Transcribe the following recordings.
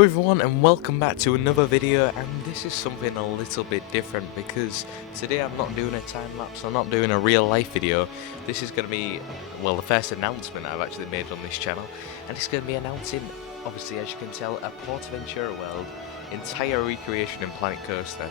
Hello everyone and welcome back to another video, and this is something a little bit different because today I'm not doing a time lapse, I'm not doing a real life video. This is going to be, well, the first announcement I've actually made on this channel, and it's going to be announcing, obviously as you can tell, a PortAventura world entire recreation in Planet Coaster.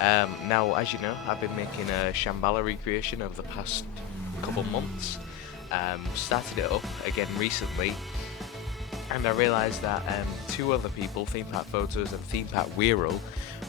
Now as you know, I've been making a Shambhala recreation over the past couple months, started it up again recently. And I realised that two other people, Theme Park Photos and Theme Park Weirll,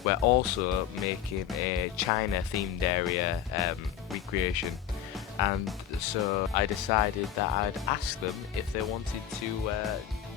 were also making a China themed area recreation, and so I decided that I'd ask them if they wanted to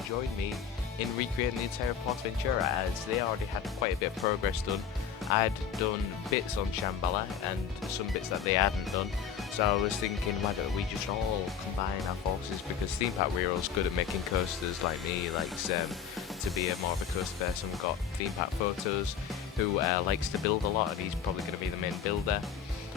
join me in recreating the entire PortAventura, as they already had quite a bit of progress done. I'd done bits on Shambhala and some bits that they hadn't done, so I was thinking, why don't we just all combine our forces, because Theme Park Weirll's good at making coasters like me, likes to be more of a coaster person. We've got Theme Park Photos, who likes to build a lot, and he's probably going to be the main builder,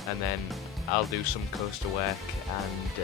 and then I'll do some coaster work and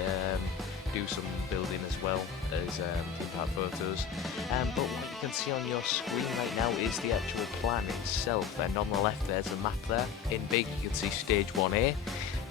do some building as well as Theme Park Photos. But what you can see on your screen right now is the actual plan itself, and on the left there's a map there. In big you can see stage 1A,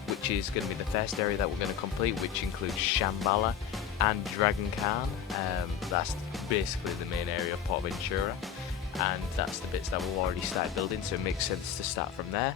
which is going to be the first area that we're going to complete, which includes Shambhala and Dragon Khan. That's basically the main area of PortAventura, and that's the bits that we've already started building, so it makes sense to start from there.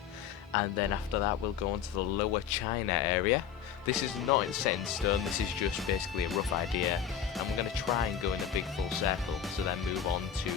And then after that we'll go on to the lower China area. This is not set in stone, this is just basically a rough idea, and we're going to try and go in a big full circle, so then move on to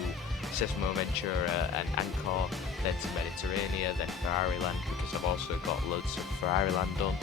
Sesamo Ventura and Angkor, then to Mediterranean, then Ferrari Land, because I've also got loads of Ferrari Land done,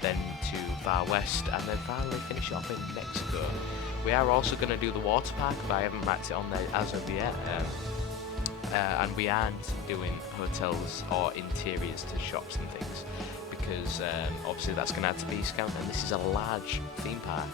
then to Far West, and then finally finish off in Mexico. We are also going to do the water park, but I haven't marked it on there as of yet. And we aren't doing hotels or interiors to shops and things, because obviously that's going to add to piece count, and this is a large theme park.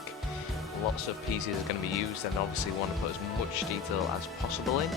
Lots of pieces are going to be used, and obviously want to put as much detail as possible in.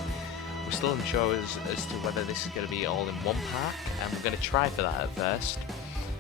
We're still unsure as to whether this is going to be all in one park, and we're going to try for that at first.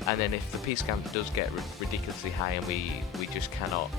And then if the piece count does get ridiculously high and we just cannot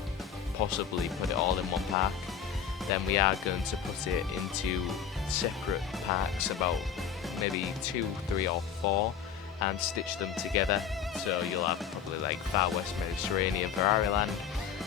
possibly put it all in one park, then we are going to put it into separate parks, about maybe 2, 3 or 4, and stitch them together. So you'll have probably like Far West, Mediterranean, Ferrari Land,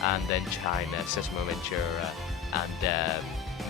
and then China, Sesamo Ventura, and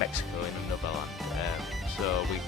Mexico in another land. So we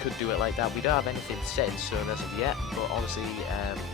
could do it like that. We don't have anything set in stone as of yet, but obviously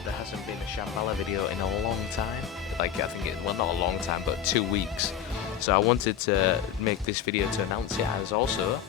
there hasn't been a Shambhala video in a long time. Like, I think well, not a long time, but 2 weeks. So I wanted to make this video to announce it, as also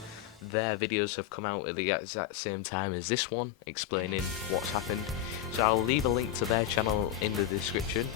their videos have come out at the exact same time as this one, explaining what's happened. So I'll leave a link to their channel in the description,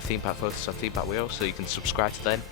Theme Park Photos and Theme Park Weirll, so you can subscribe to them.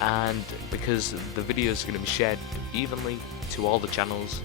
And because the videos are going to be shared evenly to all the channels,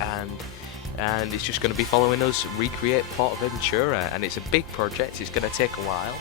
and it's just going to be following us recreate PortAventura, and it's a big project, it's going to take a while.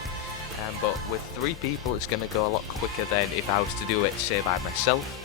But with 3 people it's going to go a lot quicker than if I was to do it, say, by myself.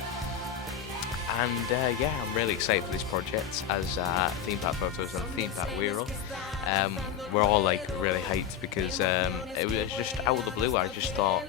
And yeah, I'm really excited for this project as Theme Park Photos and Theme Park Weirll. We're all like really hyped because it was just out of the blue. I just thought,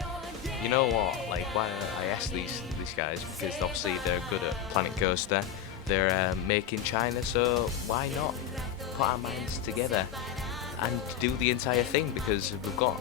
you know what, like, why don't I ask these guys, because obviously they're good at Planet Coaster, they're making China, so why not put our minds together and do the entire thing, because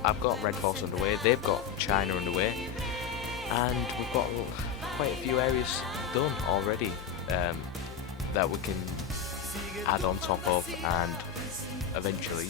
I've got Red Horse underway, they've got China underway, and we've got quite a few areas done already that we can add on top of and eventually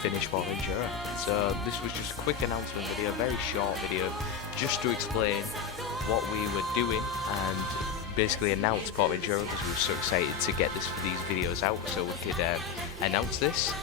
finish PortAventura. So this was just a quick announcement video, a very short video, just to explain what we were doing and basically announce PortAventura, because we were so excited to get these videos out so we could announce this.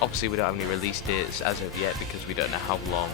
Obviously we don't have any release dates as of yet, because we don't know how long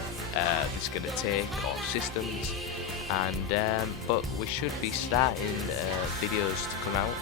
this is going to take, or systems, and but we should be starting videos to come out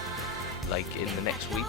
like in the next week.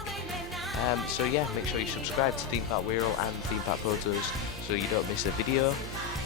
So yeah, make sure you subscribe to Theme Park Weirll and Theme Park Photos so you don't miss a video.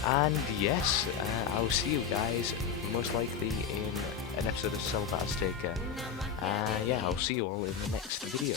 And yes, I'll see you guys most likely in an episode of Cell Taker. Yeah, I'll see you all in the next video.